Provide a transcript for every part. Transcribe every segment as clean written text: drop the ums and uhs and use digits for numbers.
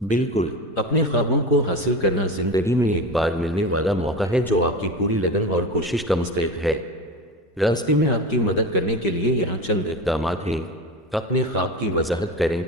बिल्कुल, अपने ख्वाबों को हासिल करना जिंदगी में एक बार मिलने वाला मौका है जो आपकी पूरी लगन और कोशिश का मुस्तहक है। रास्ते में आपकी मदद करने के लिए यहाँ चंद इक़दामात हैं। अपने ख्वाब की वजाहत करें।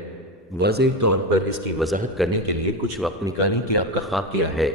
वाज़ेह तौर पर इसकी वजाहत करने के लिए कुछ वक्त निकालें कि आपका ख्वाब क्या है।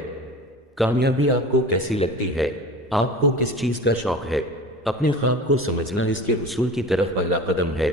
कामयाबी आपको कैसी लगती है? आपको किस चीज़ का शौक है? अपने ख्वाब को समझना इसके उसूल की तरफ पहला कदम है।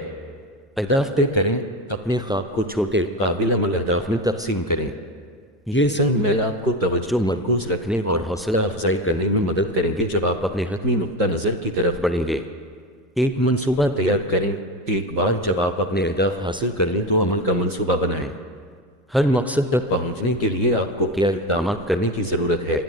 अहदाफ तय करें। अपने ख्वाब को छोटे काबिल अमल अहदाफ में तकसीम करें। ये सब मेल आपको तवज्जो मरकूज रखने और हौसला अफजाई करने में मदद करेंगे जब आप अपने हतमी नुक्ता नज़र की तरफ बढ़ेंगे। एक मंसूबा तैयार करें। एक बार जब आप अपने अहदाफ हासिल कर लें तो अमल का मंसूबा बनाएं। हर मकसद तक पहुंचने के लिए आपको क्या इक़दाम करने की ज़रूरत है?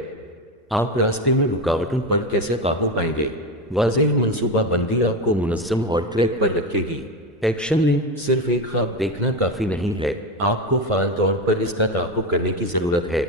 आप रास्ते में रुकावटों पर कैसे काबू पाएंगे? वाज़ेह मंसूबा बंदी आपको मुनज़्ज़म और ट्रैक पर रखेगी। एक्शन लें। सिर्फ एक ख्वाब देखना काफ़ी नहीं है, आपको फ़ाल तौर पर इसका ताक़ुब करने की ज़रूरत है।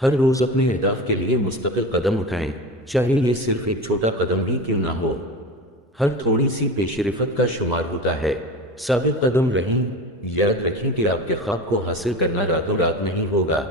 हर रोज़ अपने अहदाफ के लिए मुस्तकिल कदम उठाएं, चाहे ये सिर्फ एक छोटा कदम ही क्यों ना हो। हर थोड़ी सी पेशरफत का शुमार होता है। साबित कदम रहें। याद रखें कि आपके ख्वाब को हासिल करना रातों रात नहीं होगा।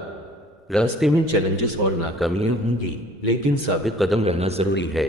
रास्ते में चैलेंजेस और नाकामियां होंगी, लेकिन साबित कदम रहना ज़रूरी है।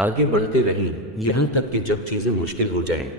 आगे बढ़ते रहें, यहाँ तक कि जब चीज़ें मुश्किल हो जाएं।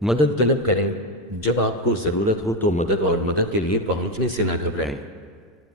मदद तलब करें। जब आपको ज़रूरत हो तो मदद के लिए पहुंचने से न घबराएं।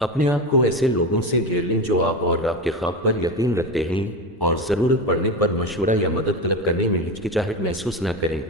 अपने आप को ऐसे लोगों से घेर लें जो आप और आपके ख्वाब पर यकीन रखते हैं और ज़रूरत पड़ने पर मशवरा या मदद तलब करने में हिचकिचाहट महसूस न करें।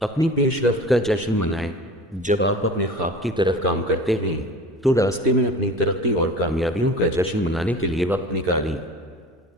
अपनी पेशरफ्त का जश्न मनाएं। जब आप अपने ख्वाब की तरफ काम करते हैं तो रास्ते में अपनी तरक्की और कामयाबियों का जश्न मनाने के लिए वक्त निकालें।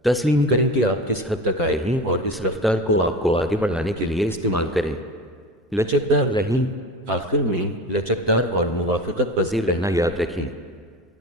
तस्लीम करें कि आप किस हद तक आए हैं और इस रफ्तार को आपको आगे बढ़ाने के लिए इस्तेमाल करें। लचकदार रहें। आखिर में लचकदार और मुवाफ़क़त पज़ीर रहना याद रखें।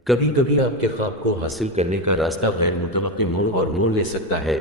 कभी कभी आपके ख्वाब को हासिल करने का रास्ता गैर मुतवक्किल मोड़ ले सकता है।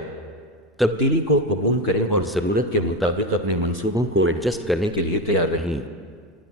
तब्दीली को कबूल करें और ज़रूरत के मुताबिक अपने मंसूबों को एडजस्ट करने के लिए तैयार रहें।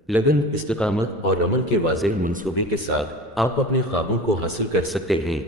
लगन, इस्तिक़ामत और अमल के वाज़ेह मंसूबे के साथ आप अपने ख्वाबों को हासिल कर सकते हैं।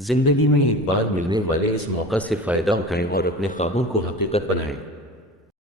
ज़िंदगी में एक बार मिलने वाले इस मौका से फ़ायदा उठाएं और अपने ख्वाबों को हकीकत बनाएं।